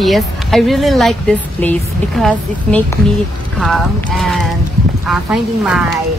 sis. I really like this place because it makes me calm and finding my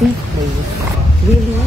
safe place. Really?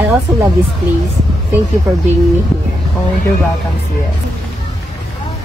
I also love this place. Thank you for bringing me here. Oh, you're welcome, sis.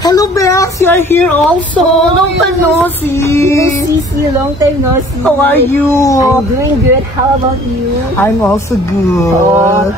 Hello, Bess! You are here also! Long time no see! Yes, Sissy, long time no see. How are you? I'm doing good. How about you? I'm also good.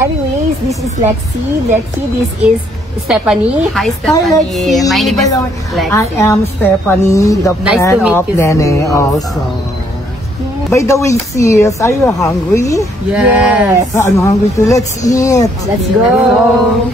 Anyways, this is Lexi. Lexi, this is Stephanie. Hi, Hi, Stephanie. Lexi. My name is Lexi. I am Stephanie, the Nice friend to meet of you, Nene sis. also. By the way, sis, are you hungry? Yes. I'm hungry too. Let's eat. Let's go.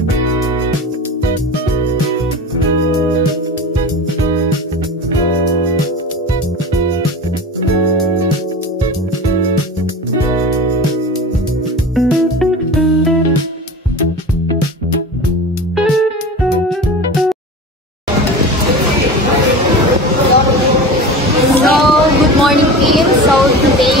So today,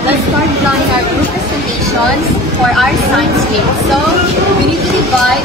let's start planning our group presentations for our science week. So we need to divide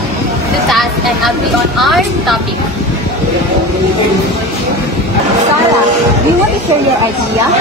the task and agree on our topic. Sarah, do you want to share your idea?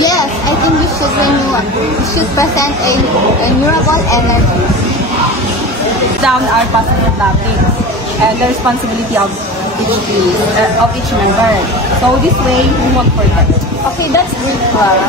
Yes, I think we should present a renewable energy. Down our positive topics and the responsibility of each member. So this way, we won't forget. Okay, that's great, Clara.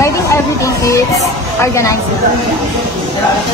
Writing everything is organizing.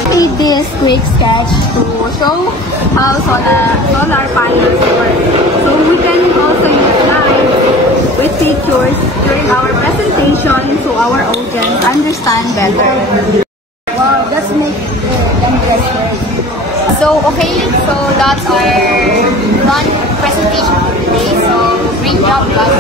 Okay, this quick sketch to show how solar panels work. So we can also utilize with pictures during our presentation so our audience understand better. Wow, that's make interesting. So that's our one presentation for today. So great job, class.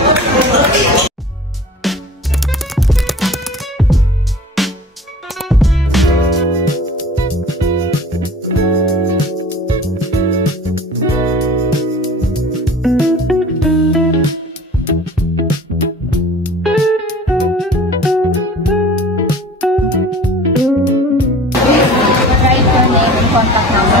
Contact number.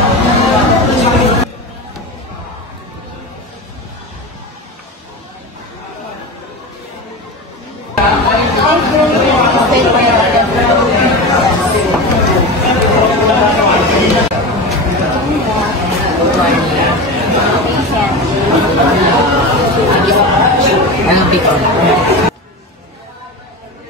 I'll be on.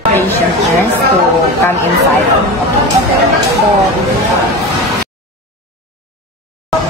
Patients to come inside.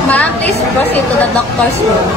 Ma'am, please proceed to the doctor's room.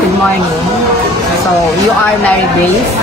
Good morning. So, you are Mary Grace?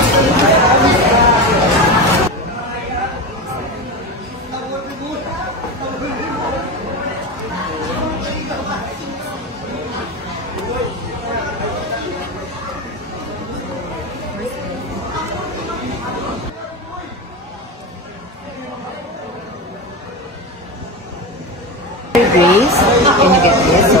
Grace, can you get this? So,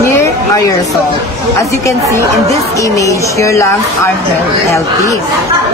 here are your results. As you can see in this image, your lungs are healthy.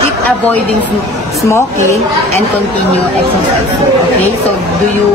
Keep avoiding smoking and continue exercising. Okay, so do you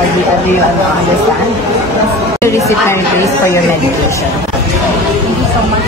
agree and understand? You receive Mary Grace for your medication. Thank you so much.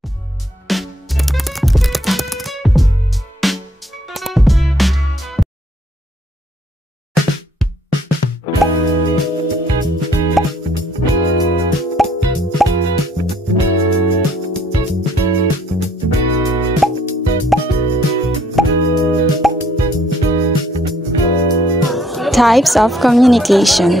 Types of communication.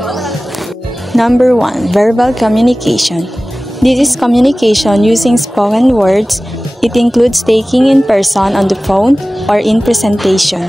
Number 1. Verbal communication. This is communication using spoken words. It includes speaking in person on the phone or in presentation.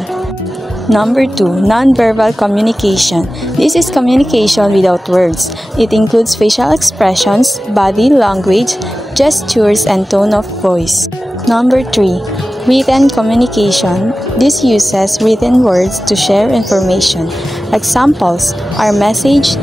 Number 2, nonverbal communication. This is communication without words. It includes facial expressions, body language, gestures, and tone of voice. Number 3, written communication. This uses written words to share information. Examples are message,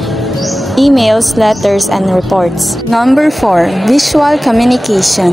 emails, letters, and reports. Number 4, visual communication.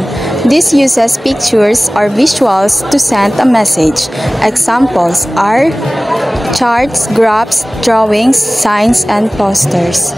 This uses pictures or visuals to send a message. Examples are charts, graphs, drawings, signs, and posters.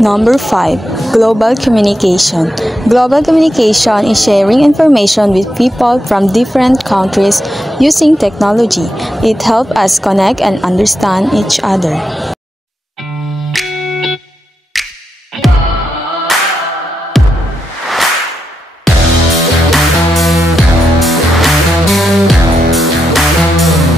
Number 5, global communication. Global communication is sharing information with people from different countries using technology. It helps us connect and understand each other.